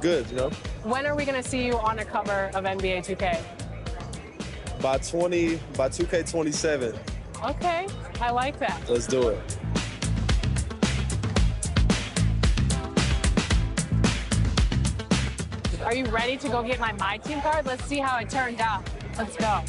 Good, When are we going to see you on a cover of NBA 2K? By 2K27. Okay, I like that. Let's do it. Are you ready to go get my team card? Let's see how it turned out. Let's go.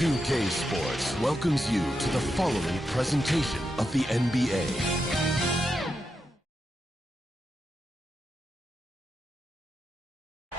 2K Sports welcomes you to the following presentation of the NBA.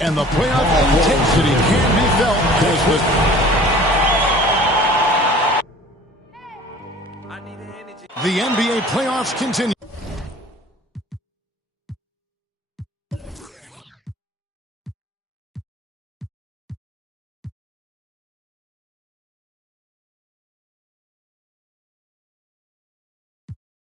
And the playoff intensity can be felt as the NBA playoffs continue.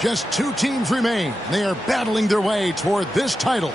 Just two teams remain. They are battling their way toward this title.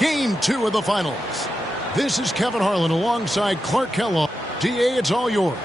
Game 2 of the finals. This is Kevin Harlan alongside Clark Kellogg. DA, it's all yours.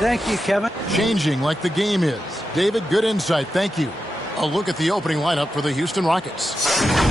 Thank you, Kevin. Changing like the game is. David, good insight. Thank you. A look at the opening lineup for the Houston Rockets.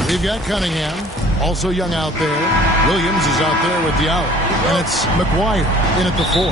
We've got Cunningham, also young out there. Williams is out there with Diallo. And it's McGuire in at the 4.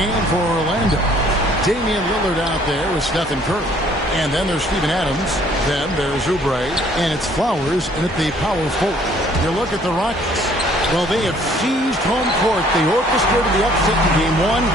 And for Orlando, Damian Lillard out there with Stephen Curry. And then there's Steven Adams. Then there's Oubre. And it's Flowers in at the power forward. You look at the Rockets. Well, they have seized home court. They orchestrated the upset in Game 1.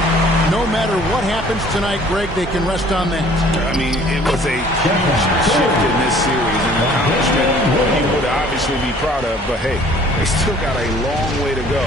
No matter what happens tonight, Greg, they can rest on that. I mean, it was a huge shift in this series. An accomplishment you would obviously be proud of. But, hey, they still got a long way to go.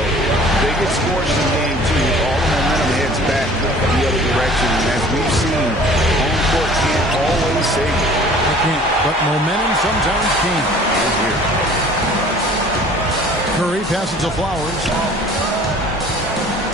They get scorched in Game 2. All the momentum heads back the other direction. And as we've seen, home court can't always save it. It can't, but momentum sometimes can. It's here. Curry passes to Flowers.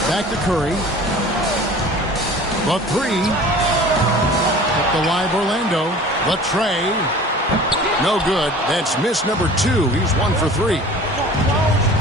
Back to Curry. The 3. Up the live Orlando. The tray. No good. That's miss number 2. He's 1 for 3.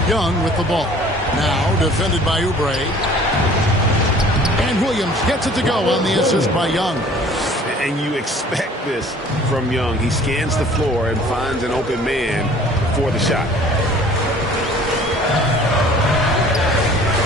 Young with the ball. Now defended by Oubre. And Williams gets it to go on the assist by Young. And you expect this from Young. He scans the floor and finds an open man for the shot.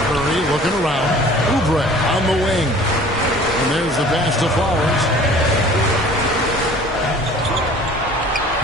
Curry looking around. Oubre on the wing. And there's the pass to Flowers.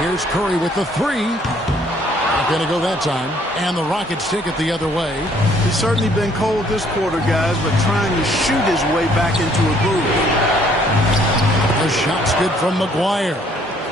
Here's Curry with the 3. Not going to go that time. And the Rockets take it the other way. He's certainly been cold this quarter, guys, but trying to shoot his way back into a groove. The shot's good from McGuire.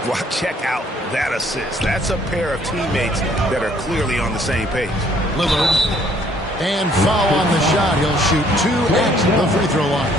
Well, check out that assist. That's a pair of teammates that are clearly on the same page. Lillard. And foul on the shot. He'll shoot 2 at the free throw line.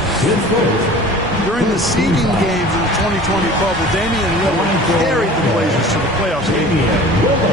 During the seeding games in the 2020 bubble, Damian Lillard carried the Blazers to the playoffs.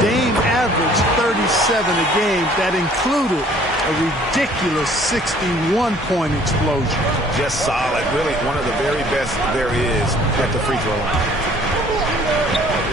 Dame averaged 37 a game. That included a ridiculous 61-point explosion. Just solid. Really one of the very best there is at the free throw line.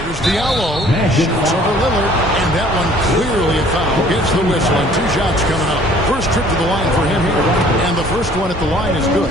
Here's Diallo. Shoots over Lillard. And that one clearly a foul. Gets the whistle and 2 shots coming up. First trip to the line for him here. And the first one at the line is good.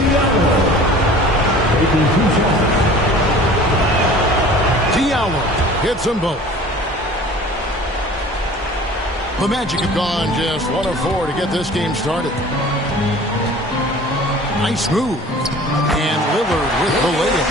Diallo hits them both. The Magic have gone just 1 of 4 to get this game started. Nice move. And Lillard with the layup.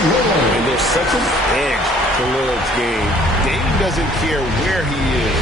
And there's such an edge to Lillard's game. Dame doesn't care where he is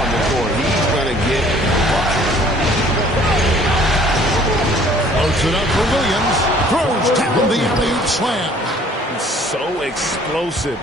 on the court. He's going to get buckets. Floats it up for Williams. Throws down the alley-oop slam. So explosive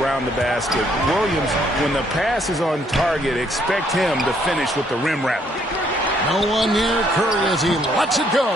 around the basket. Williams, when the pass is on target, expect him to finish with the rim wrap. No one near Curry as he lets it go.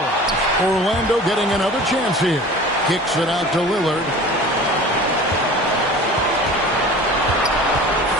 Orlando getting another chance here. Kicks it out to Lillard.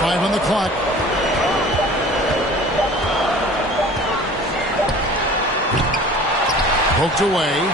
5 on the clock. Poked away.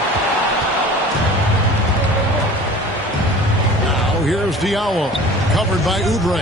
Now here's Diallo, covered by Oubre.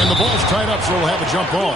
And the ball's tied up, so we'll have a jump ball.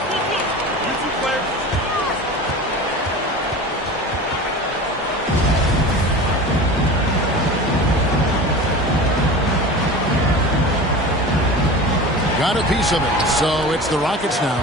Got a piece of it, so it's the Rockets now.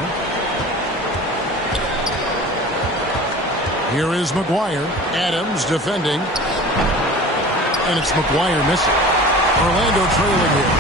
Here is McGuire. Adams defending. And it's McGuire missing. Orlando trailing here.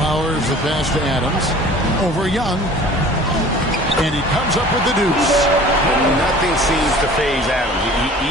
Flowers the pass to Adams. Over Young. And he comes up with the deuce. Nothing seems to faze Adams,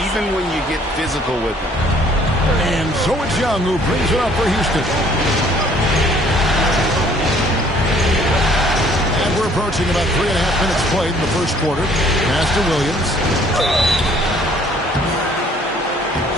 even when you get physical with him. And so it's Young who brings it up for Houston. And we're approaching about 3.5 minutes played in the first quarter. Pass to Williams.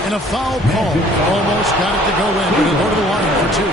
And a foul call. Almost got it to go in, but he'll go to the line for two.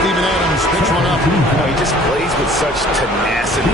Steven Adams picks one up. He just plays with such tenacity.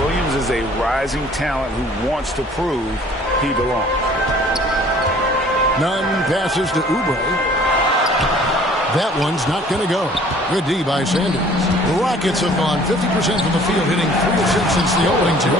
Williams is a rising talent who wants to prove he belongs. None passes to Oubre. That one's not going to go. Good D by Sanders. The Rockets have gone 50% from the field, hitting 3 of 6 since the opening tip.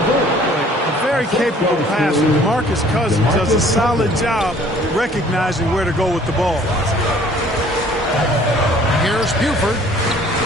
A very capable passer. DeMarcus Cousins does a solid job recognizing where to go with the ball. Here's Buford.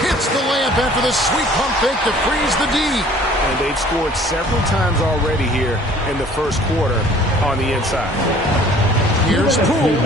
Hits the layup after the sweet pump fake to freeze the D. And they've scored several times already here in the first quarter on the inside. Here's Poole.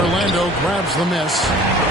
Orlando grabs the miss.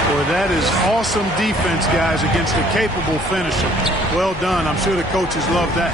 Boy, that is awesome defense, guys, against a capable finisher. Well done. I'm sure the coaches love that.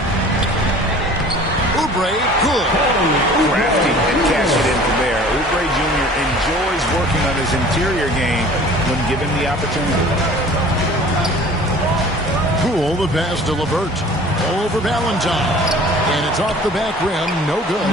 Oubre, good. Crafty and cash it in from there. Oubre Jr. enjoys working on his interior game when given the opportunity. Poole, the pass to LeVert. Over Valentine. And it's off the back rim, no good.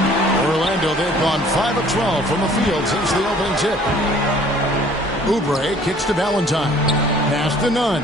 Orlando, they've gone 5 of 12 from the field since the opening tip. Oubre kicks to Valentine. Pass to Nunn.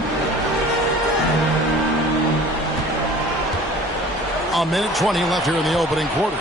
A minute 20 left here in the opening quarter.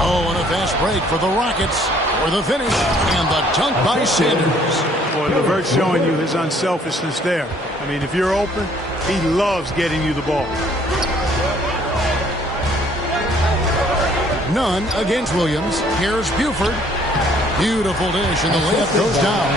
Oh, and a fast break for the Rockets for the finish. And the dunk by Sanders. Boy, LeVert showing you his unselfishness there. I mean, if you're open, he loves getting you the ball. Nunn against Williams. Here's Buford. Beautiful dish, and the layup goes down.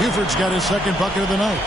Buford's got his second bucket of the night.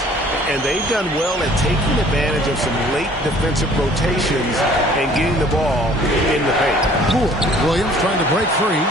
And they've done well at taking advantage of some late defensive rotations and getting the ball in the paint. Poole. Williams trying to break free.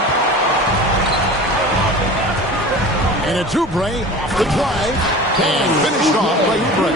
And it's Oubre off the drive. And finished off by Oubre.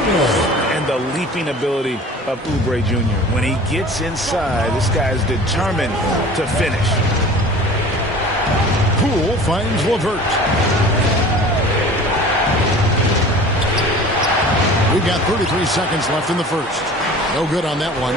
And the leaping ability of Oubre Jr. When he gets inside, this guy's determined to finish. Poole finds LeVert. We've got 33 seconds left in the first. No good on that one.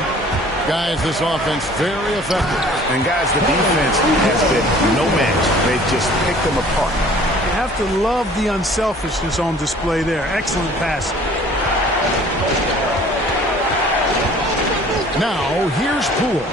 Guys, this offense very effective. And guys, the defense has been no match. They've just picked them apart. You have to love the unselfishness on display there. Excellent pass. Now, here's Poole.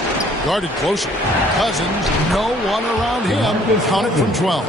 Guarded closely. Cousins, no one around him. Counted from 12.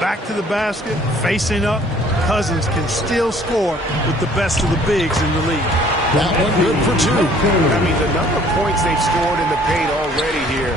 Back to the basket, facing up. Cousins can still score with the best of the bigs in the league. That one good for 2. I mean, the number of points they've scored in the paint already here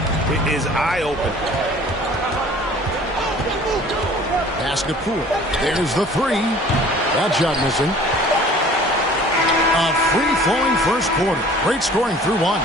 is eye-opening. Pass to Poole. There's the 3. That shot missing. A free-flowing first quarter. Great scoring through 1.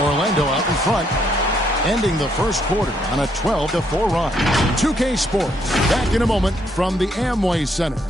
Orlando out in front, ending the first quarter on a 12-4 run. 2K Sports, back in a moment from the Amway Center.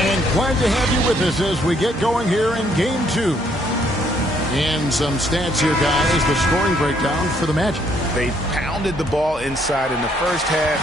And glad to have you with us as we get going here in Game 2. And some stats here, guys. The scoring breakdown for the Magic. They pounded the ball inside in the first half,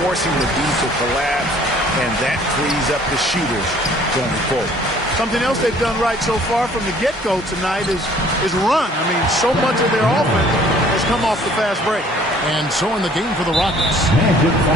forcing the D to collapse, and that frees up the shooters going forward. Something else they've done right so far from the get-go tonight is run. I mean, so much of their offense has come off the fast break. And so in the game for the Rockets,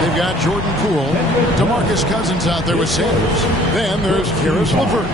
they've got Jordan Poole, DeMarcus Cousins out there with Sanders. Then there's Caris LeVert.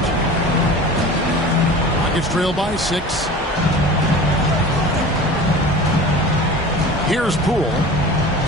Rockets trail by 6. Here's Poole.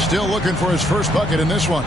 Still looking for his first bucket in this one.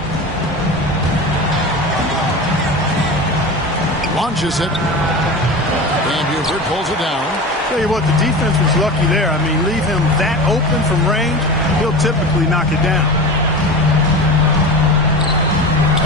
Launches it. And Buford pulls it down. Tell you what, the defense was lucky there. I mean, leave him that open from range, he'll typically knock it down.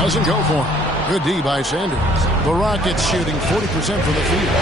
Doesn't go for him. Good D by Sanders. The Rockets shooting 40% from the field.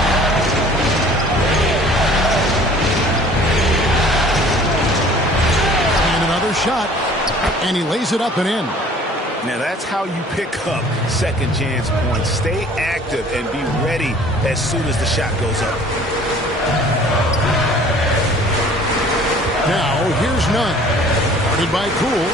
And another shot. And he lays it up and in. Now that's how you pick up second chance points. Stay active and be ready as soon as the shot goes up. Now here's Nunn. Guarded by Poole.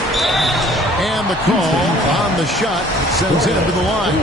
And the call on the shot sends him to the line.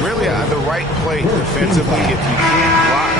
Really the right play defensively. If you can't block,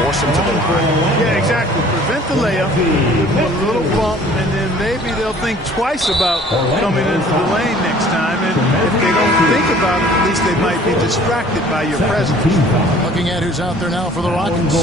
force him to the line. Yeah, exactly. Prevent the layup, give him a little bump, and then maybe they'll think twice about coming into the lane next time. And if they don't think about it, at least they might be distracted by your presence. Looking at who's out there now for the Rockets.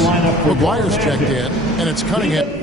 McGuire's checked in, and it's Cunningham.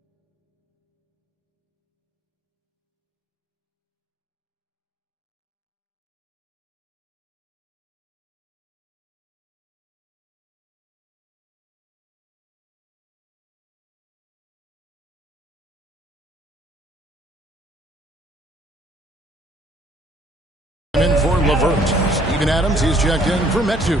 In for LeVert. Steven Adams, he's checked in for Metu.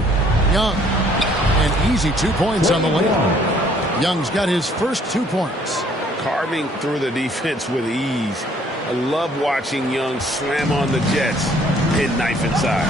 Young. An easy 2 points on the layup. Young's got his first 2 points. Carving through the defense with ease. I love watching Young slam on the Jets, hit knife inside.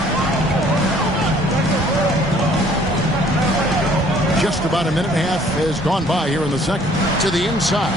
Just about a minute and a half has gone by here in the second. To the inside.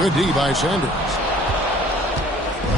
Good D by Sanders.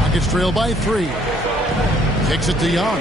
Rockets trail by 3. Kicks it to Young.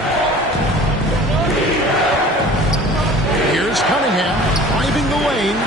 Here's Cunningham driving the lane.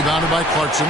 Rebounded by Clarkson.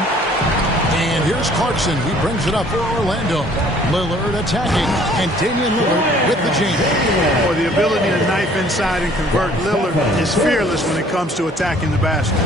And here's Clarkson. He brings it up for Orlando. Lillard attacking. And Damian Lillard with the jam. For the ability to knife inside and convert, Lillard is fearless when it comes to attacking the basket.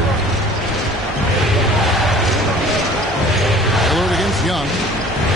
Lillard against Young.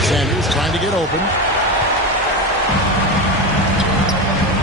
Sanders trying to get open.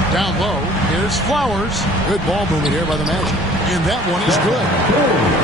Down low, here's Flowers. Good ball movement here by the Magic. And that one is good.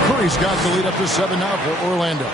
Curry's got the lead up to 7 now for Orlando.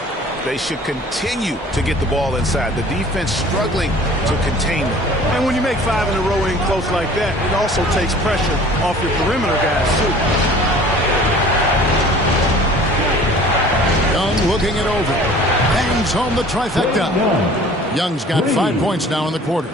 They should continue to get the ball inside. The defense struggling to contain them. And when you make 5 in a row in close like that, it also takes pressure off your perimeter guys, too. Young looking it over. Bangs home the trifecta. Young's got 5 points now in the quarter.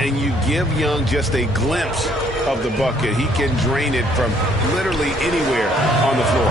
And you give Young just a glimpse of the bucket. He can drain it from literally anywhere on the floor.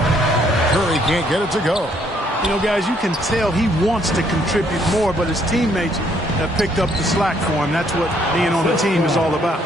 Curry can't get it to go. You know, guys, you can tell he wants to contribute more, but his teammates have picked up the slack for him. That's what being on the team is all about.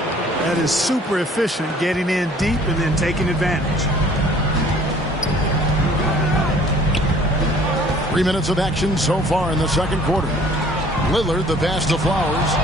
That is super efficient, getting in deep and then taking advantage. 3 minutes of action so far in the second quarter. Lillard, the pass to Flowers.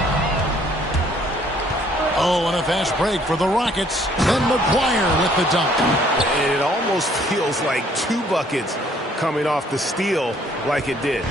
Oh, and a fast break for the Rockets. Then McGuire with the dunk. And it almost feels like 2 buckets coming off the steal like it did.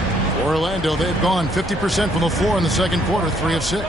Orlando, they've gone 50% from the floor in the second quarter, 3 of 6.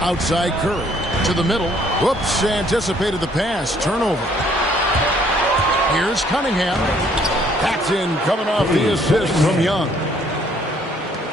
Outside Curry to the middle. Whoops, anticipated the pass. Turnover. Here's Cunningham. Paxton coming off the assist from Young.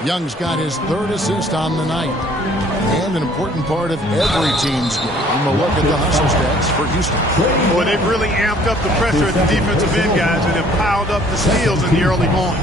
Young's got his 3rd assist on the night. And an important part of every team's game. A look at the hustle stats for Houston. Boy, they've really amped up the pressure at the defensive end, guys, and have piled up the steals in the early going.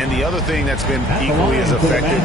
And the other thing that's been equally as effective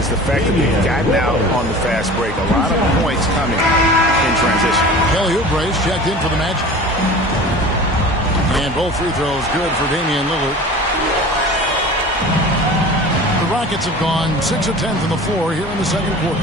is the fact that they've gotten out on the fast break. A lot of points coming in transition. Kelly Oubre's checked in for the Magic. And both free throws good for Damian Lillard. The Rockets have gone 6 of 10 from the floor here in the second quarter.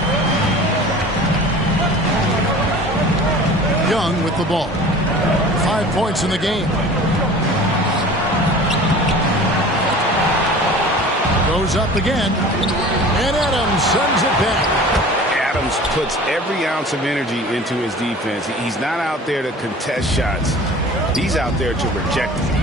Young with the ball. 5 points in the game. Goes up again. And Adams sends it back. Adams puts every ounce of energy into his defense. He's not out there to contest shots. He's out there to reject them.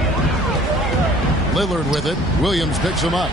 Lillard with it. Williams picks him up.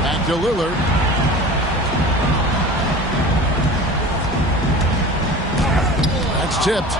Back to Lillard. That's tipped.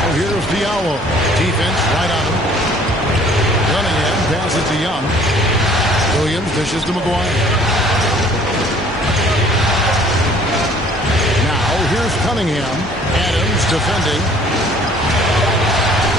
Oh, here's Diallo. Defense right on him. Cunningham passes to Young. Williams dishes to McGuire. Now here's Cunningham. Adams defending.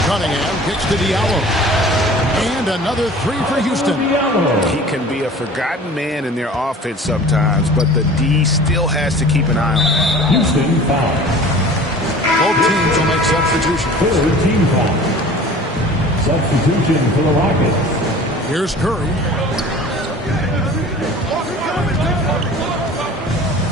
Cunningham kicks to Diallo. And another three for Houston. He can be a forgotten man in their offense sometimes, but the D still has to keep an eye on him. Houston foul. Both teams will make substitutions. Third team foul. Substitution for the Rockets. Here's Curry.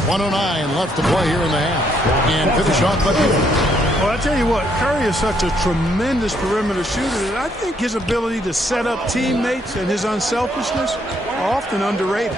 1:09 left to play here in the half. And finish off by Buford. Well, I tell you what, Curry is such a tremendous perimeter shooter that I think his ability to set up teammates and his unselfishness are often underrated.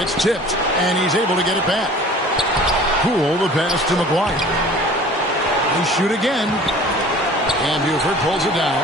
It's tipped, and he's able to get it back. Poole the pass to McGuire. They shoot again. And Buford pulls it down.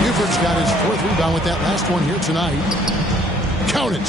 Buford's got his fourth rebound with that last one here tonight. Count it.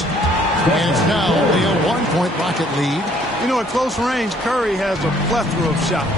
And it's now only a 1-point Rocket lead. You know, at close range, Curry has a plethora of shots.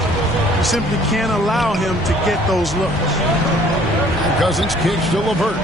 You simply can't allow him to get those looks. And Cousins kicks to LeVert.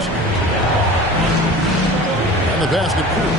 And the basket Poole.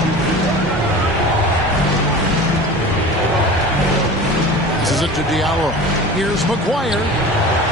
This is it to Diallo. Here's McGuire.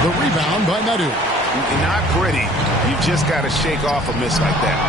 The rebound by Nadu. Not pretty. You just got to shake off a miss like that.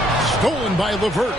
Stolen by LeVert.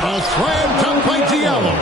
A slam dunk by Diallo.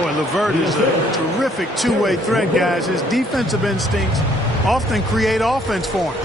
Boy, LeVert is a terrific two-way threat, guys. His defensive instincts often create offense for him.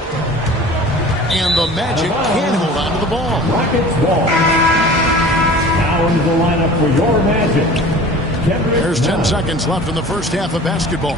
And the Magic can hold on to the ball. Rockets ball. Now into the lineup for your Magic. There's 10 seconds left in the first half of basketball.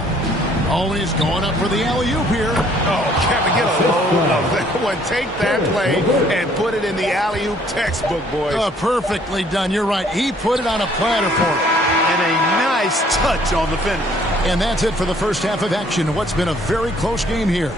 Oh, he's going up for the alley-oop here. Oh, Kevin, get a load of that one. Take that play and put it in the alley-oop textbook, boys. Perfectly done. You're right. He put it on a platter for him. And a nice touch on the finish. And that's it for the first half of action. What's been a very close game here.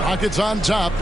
Rockets on top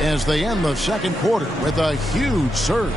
as they end the second quarter with a huge serve.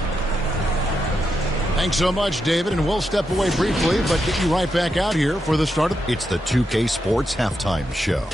Thanks so much, David, and we'll step away briefly, but get you right back out here for the start of... It's the 2K Sports Halftime Show.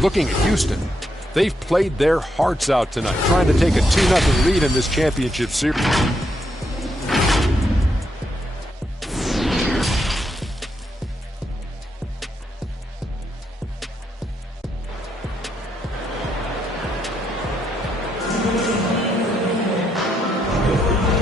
Looking at Houston, they've played their hearts out tonight, trying to take a 2-0 lead in this championship series.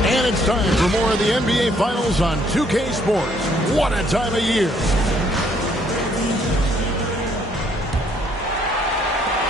And it's time for more of the NBA Finals on 2K Sports. What a time of year.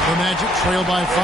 The Magic trail by 5.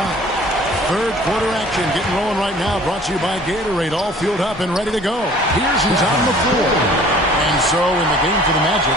Third quarter action getting rolling right now. Brought to you by Gatorade. All fueled up and ready to go. Here's who's on the floor. And so in the game for the Magic,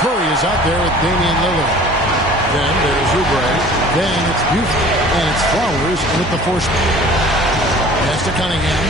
Curry is out there with Damian Lillard. Then there's Oubre. Then it's Buford. And it's Flowers with the force. Pass to Cunningham.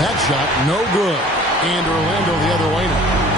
That shot no good. And Orlando the other way now.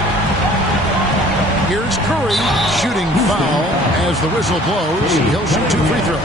Here's Curry shooting foul as the whistle blows. He'll shoot 2 free throws.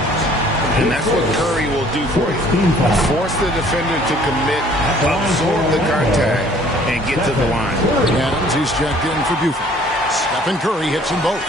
And that's what Curry will do for you. Force the defender to commit, absorb the contact, and get to the line. Adams, he's checked in for Buford. Stephen Curry hits them both.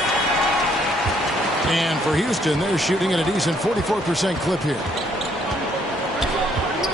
And for Houston, they're shooting at a decent 44% clip here.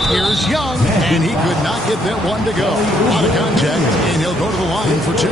Here's Young, and he could not get that one to go. A lot of contact, and he'll go to the line for 2.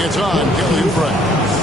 It's on Kelly Oubre.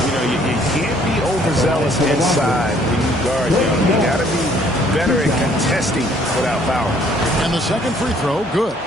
You know, you can't be overzealous inside when you guard Young. You got to be better at contesting without fouling. And the second free throw, good.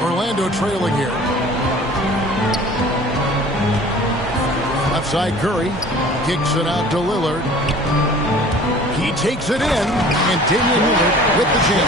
Orlando trailing here. Left side, Curry kicks it out to Lillard. He takes it in, and Damian Lillard with the jam.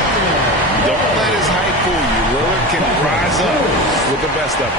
Don't let his height fool you. Lillard can rise up with the best of it.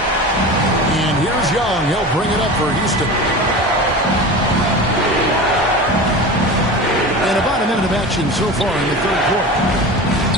And here's Young. He'll bring it up for Houston. And about a minute of action so far in the third quarter.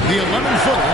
The 11-footer,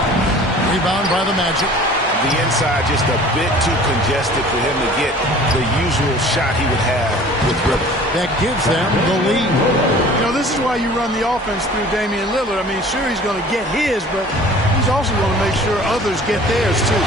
rebound by the Magic. The inside just a bit too congested for him to get the usual shot he would have with Rivers. That gives them the lead. You know, this is why you run the offense through Damian Lillard. I mean, sure, he's going to get his, but he's also going to make sure others get theirs, too.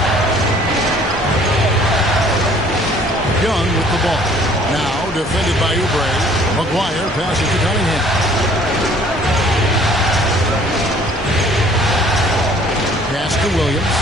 Young with the ball. Now defended by Oubre. McGuire passes to Cunningham. Pass to Williams.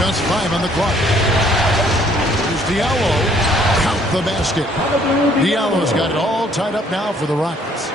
Just 5 on the clock. Here's Diallo. Count the basket. Diallo's got it all tied up now for the Rockets.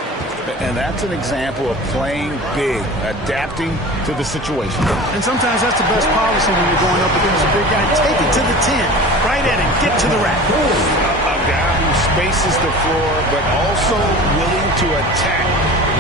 And that's an example of playing big, adapting to the situation. And sometimes that's the best policy when you're going up against a big guy. Take it to the 10. Right at him. Get to the rack. A guy who spaces the floor, but also willing to attack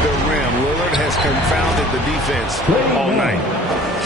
the rim. Lillard has confounded the defense all night.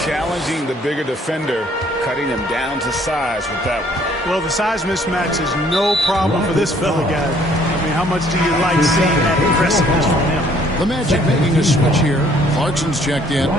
Challenging the bigger defender, cutting him down to size with that one. Well, the size mismatch is no problem for this fella, guy. I mean, how much do you like seeing that aggressiveness from him? The Magic making a switch here. Clarkson's checked in.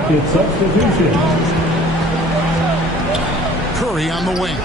Curry on the wing.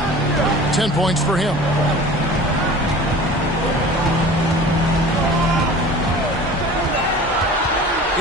10 points for him.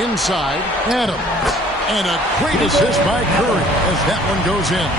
Inside, Adams. And a great assist by Curry as that one goes in.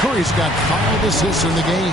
Curry's got 5 assists in the game.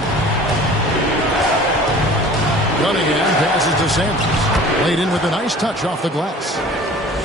Cunningham passes to Sanders. Laid in with a nice touch off the glass.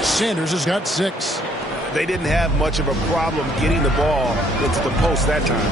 Sanders has got 6. They didn't have much of a problem getting the ball into the post that time.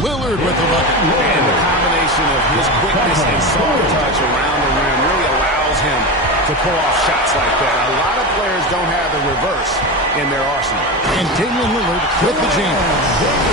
Lillard with the bucket. And the combination of his quickness and soft touch around the rim really allows him to pull off shots like that. A lot of players don't have the reverse in their arsenal. And Damian Lillard with the jam.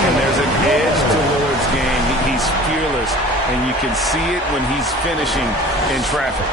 And there's an edge to Lillard's game. He's fearless, and you can see it when he's finishing in traffic.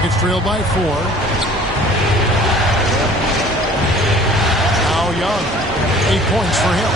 Rockets trail by 4. Now Young. 8 points for him.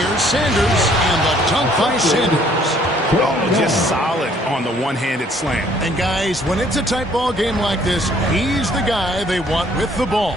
Here's Sanders, and the dunk by Sanders. Oh, just solid on the one-handed slam. And guys, when it's a tight ball game like this, he's the guy they want with the ball.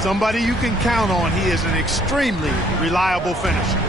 Somebody you can count on. He is an extremely reliable finisher.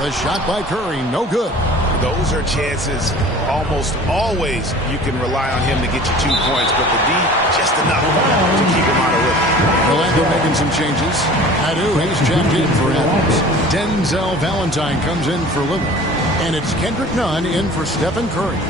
The shot by Curry, no good. Those are chances almost always you can rely on him to get you 2 points, but the D, just enough to keep him out of rhythm. Orlando making some changes. Adu, he's checked in for Adams. Denzel Valentine comes in for Lillard. And it's Kendrick Nunn in for Stephen Curry.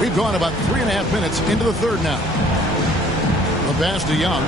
We've gone about 3.5 minutes into the third now. The pass to Young.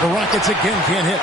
The Rockets again can't hit.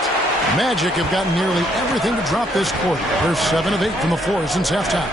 Magic have gotten nearly everything to drop this quarter. They're 7 of 8 from the floor since halftime.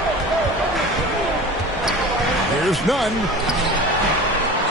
Here's Nunn.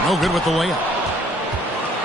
No good with the layup.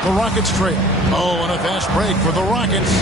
The Rockets trail. Oh, and a fast break for the Rockets.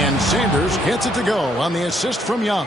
And Sanders gets it to go on the assist from Young.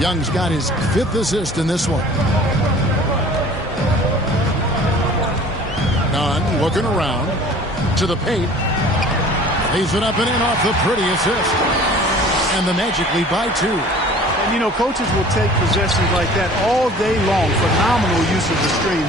Young's got his 5th assist in this one. Nunn looking around to the paint. Lays it up and in off the pretty assist. And the Magic lead by 2. And, you know, coaches will take possessions like that all day long. Phenomenal use of the screen.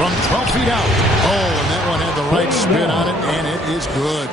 From 12 feet out. Oh, and that one had the right spin on it, and it is good.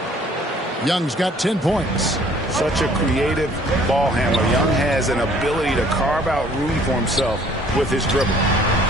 Young's got 10 points. Such a creative ball handler. Young has an ability to carve out room for himself with his dribble.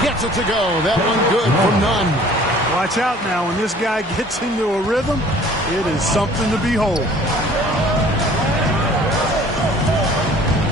Gets it to go. That one good from Nunn. Watch out now. When this guy gets into a rhythm, it is something to behold.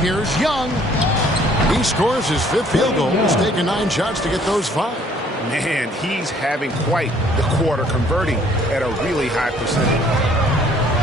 Here's Young. He scores his 5th field goal. He's taken 9 shots to get those 5. Man, he's having quite the quarter, converting at a really high percentage.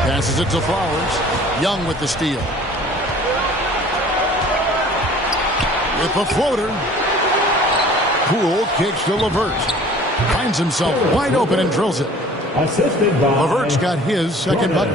Passes it to Flowers. Young with the steal. With the floater. Poole kicks to LeVert. Finds himself wide open and drills it. assisted by LeVert's got his second bucket.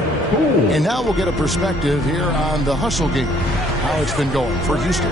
And now we'll get a perspective here on the hustle game, how it's been going for Houston.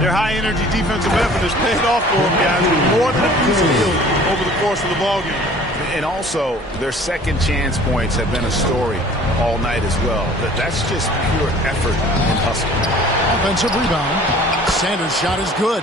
Their high-energy defensive effort has paid off for them, guys, with more than a few steals over the course of the ballgame. And also, their second chance points have been a story all night as well. That's just pure effort and hustle. Offensive rebound. Sanders' shot is good.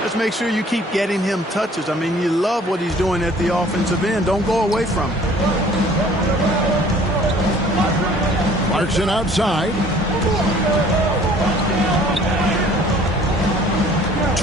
Just make sure you keep getting him touches. I mean, you love what he's doing at the offensive end. Don't go away from him. Clarkson outside.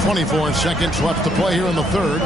24 seconds left to play here in the third.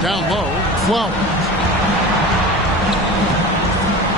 Down low, Flowers.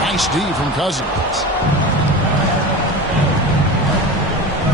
Nice D from Cousins.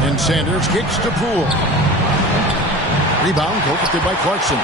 And Sanders kicks to Poole. Rebound collected by Clarkson.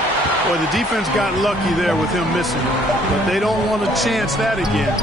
Boy, the defense got lucky there with him missing. But they don't want to chance that again.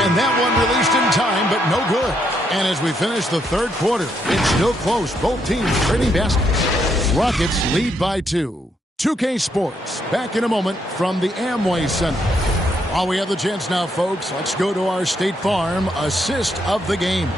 And that one released in time, but no good. And as we finish the third quarter, it's still close. Both teams trading baskets. Rockets lead by 2. 2K Sports, back in a moment from the Amway Center. While we have the chance now, folks, let's go to our State Farm assist of the game.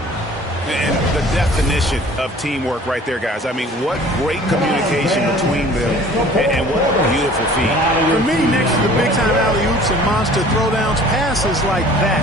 And the definition of teamwork right there, guys. I mean, what great communication between them, and what a beautiful feat. For me, next to the big-time alley-oops and monster throwdowns, passes like that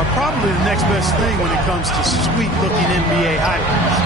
are probably the next best thing when it comes to sweet-looking NBA highlights.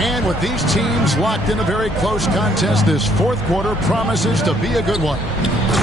And with these teams locked in a very close contest, this fourth quarter promises to be a good one.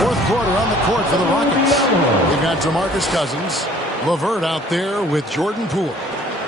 Fourth quarter on the court for the Rockets. We've got DeMarcus Cousins, LeVert out there with Jordan Poole.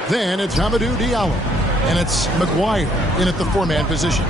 Then it's Hamidou Diallo. And it's McGuire in at the four-man position.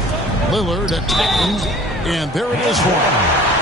Lillard at 10. And there it is for him.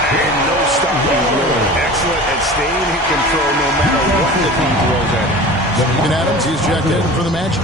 And no stopping Lillard. Excellent at staying in control no matter what the team throws at him. Steven Adams, he's checked in for the Magic.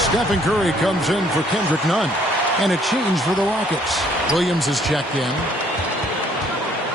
Stephen Curry comes in for Kendrick Nunn. And a change for the Rockets. Williams is checked in.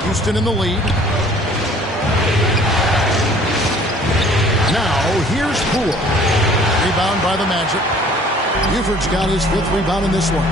Houston in the lead. Now, here's Poole. Rebound by the Magic. Buford's got his fifth rebound in this one.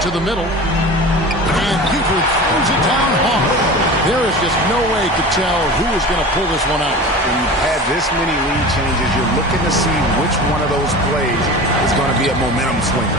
To the middle. And Buford throws it down hard. There is just no way to tell who is going to pull this one out. When you've had this many lead changes, you're looking to see which one of those plays is going to be a momentum swinger.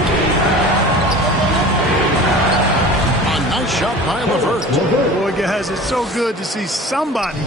A nice shot by LeVert. Boy, guys, it's so good to see somebody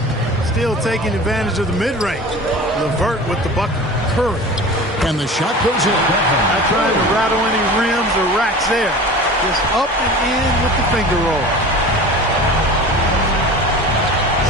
still taking advantage of the mid-range. LeVert with the bucket. Curry. And the shot goes in. Not trying to rattle any rims or racks there. Just up and in with the finger roll.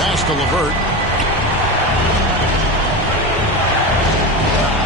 Pass to LeVert.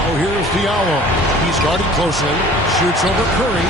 Oh, here's Diallo. He started closely. Shoots over Curry.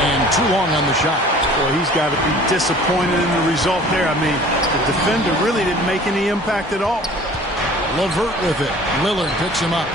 And too long on the shot. Well, he's got to be disappointed in the result there. I mean, the defender really didn't make any impact at all. LeVert with it. Lillard picks him up.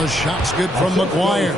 The shot's good from McGuire.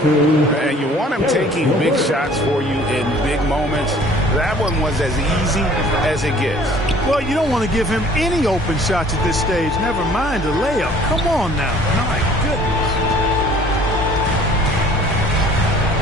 And you want him taking big shots for you in big moments. That one was as easy as it gets. Well, you don't want to give him any open shots at this stage. Never mind a layup. Come on now. My goodness.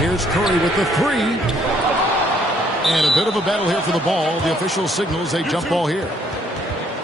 Here's Curry with the three. And a bit of a battle here for the ball. The official signals a jump ball here.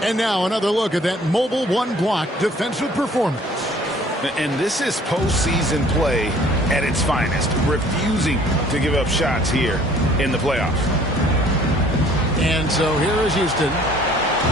And now another look at that mobile one-block defensive performance. And this is postseason play at its finest, refusing to give up shots here in the playoffs. And so here is Houston.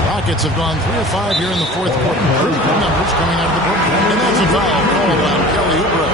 Rockets have gone 3 of 5 here in the fourth quarter. Pretty good numbers coming out of the book. And that's a foul called on Kelly Oubre.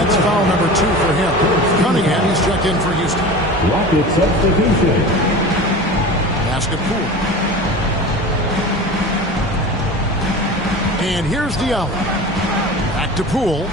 That's foul number 2 for him. Cunningham, he's checked in for Houston. Rocket substitution. Basket Poole. And here's Diallo. Back to Poole.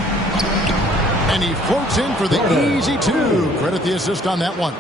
And he floats in for the easy 2. Credit the assist on that one.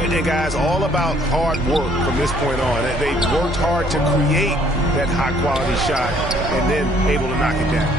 And guys, all about hard work from this point on. They've worked hard to create that high-quality shot and then able to knock it down.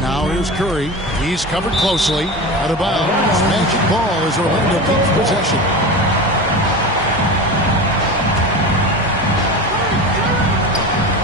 Now here's Curry. He's covered closely. Out of bounds. Magic ball as Orlando keeps possession.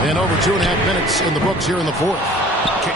And over 2.5 minutes in the books here in the fourth.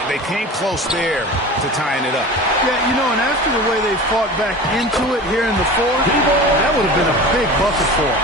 They came close there to tying it up. Yeah, you know, and after the way they fought back into it here in the fourth, that would have been a big bucket for them.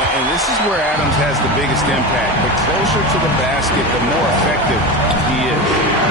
And this is where Adams has the biggest impact. The closer to the basket, the more effective he is.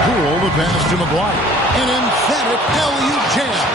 Poole the pass to McGuire. An emphatic alley-oop jam.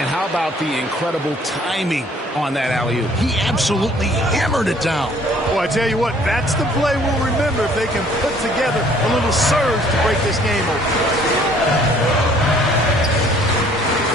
And how about the incredible timing on that alley-oop? He absolutely hammered it down. Well, I tell you what, that's the play we'll remember if they can put together a little surge to break this game open.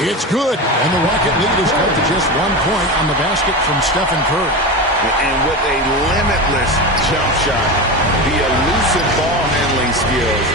It's good, and the Rocket lead is cut to just 1 point on the basket from Stephen Curry. And with a limitless jump shot, the elusive ball handling skills,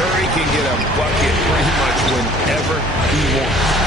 Curry can get a bucket pretty much whenever he wants.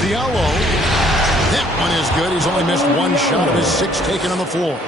Diallo. That one is good. He's only missed 1 shot of his 6 taken on the floor.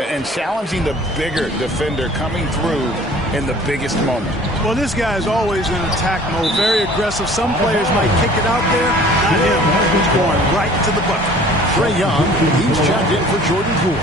And challenging the bigger defender coming through in the biggest moment. Well, this guy is always in attack mode, very aggressive. Some players might kick it out there. Not him. He's going right to the bucket. Trae Young, he's checked in for Jordan Poole.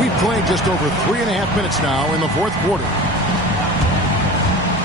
We've played just over 3.5 minutes now in the fourth quarter.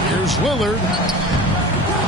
Here's Lillard.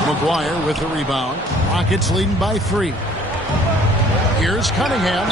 McGuire with the rebound. Rockets leading by 3. Here's Cunningham.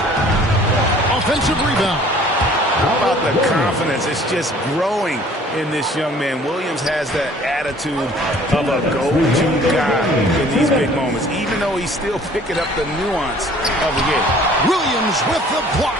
Offensive rebound. How about the confidence? It's just growing in this young man. Williams has that attitude of a go-to guy in these big moments, even though he's still picking up the nuance of the game. Williams with the block.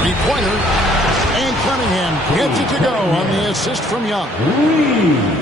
3-pointer. And Cunningham gets it to go on the assist from Young.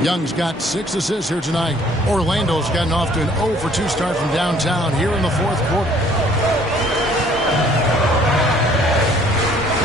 Young's got 6 assists here tonight. Orlando's gotten off to an 0-for-2 start from downtown here in the fourth quarter.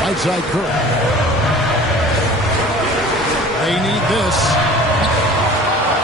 Right side Curry. They need this.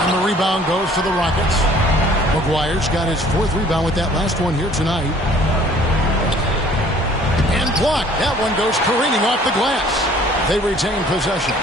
And the rebound goes to the Rockets. McGuire's got his 4th rebound with that last one here tonight. And blocked. That one goes careening off the glass. They retain possession.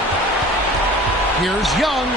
Here's Young.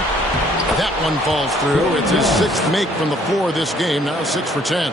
That one falls through. It's his 6th make from the floor this game. Now 6 for 10.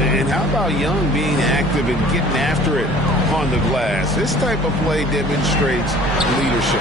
And how about Young being active and getting after it on the glass? This type of play demonstrates leadership.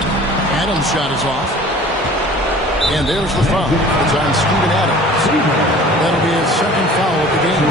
Adams' shot is off. And there's the foul. It's on Steven Adams. That'll be his 2nd foul of the game.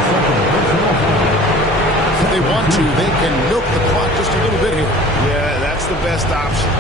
If they want to, they can milk the clock just a little bit here. Yeah, that's the best option.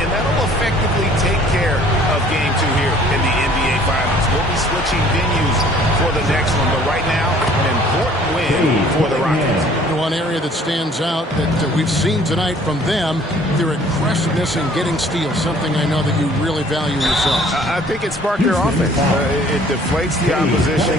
And that'll effectively take care of Game 2 here in the NBA Finals. We'll be switching venues for the next one, but right now, an important win for the Rockets. One area that stands out that we've seen tonight from them, their aggressiveness in getting steals, something I know that you really value yourself. I think it sparked their offense. It deflates the opposition,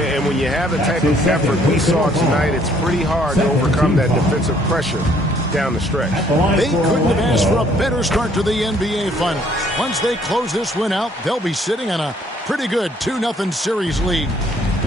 and when you have the type of effort we saw tonight, it's pretty hard to overcome that defensive pressure down the stretch. They couldn't have asked for a better start to the NBA Finals. Once they close this win out, they'll be sitting on a pretty good 2-0 series lead.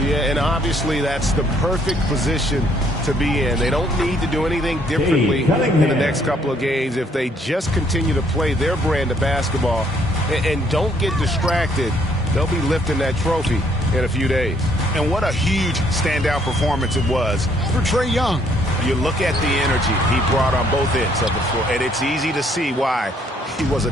Yeah, and obviously that's the perfect position to be in. They don't need to do anything differently in the next couple of games if they just continue to play their brand of basketball and don't get distracted. They'll be lifting that trophy in a few days. And what a huge standout performance it was for Trae Young. You look at the energy he brought on both ends of the floor, and it's easy to see why he was a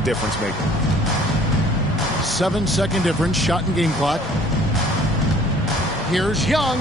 difference maker. 7-second difference, shot and game clock. Here's Young.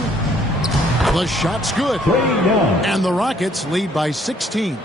The shot's good. And the Rockets lead by 16.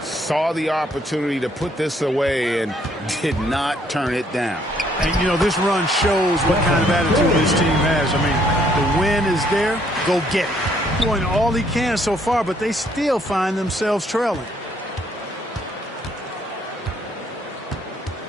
Saw the opportunity to put this away and did not turn it down. And, you know, this run shows what kind of attitude this team has. I mean, the win is there. Go get it. Doing all he can so far, but they still find themselves trailing.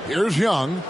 Here's Young.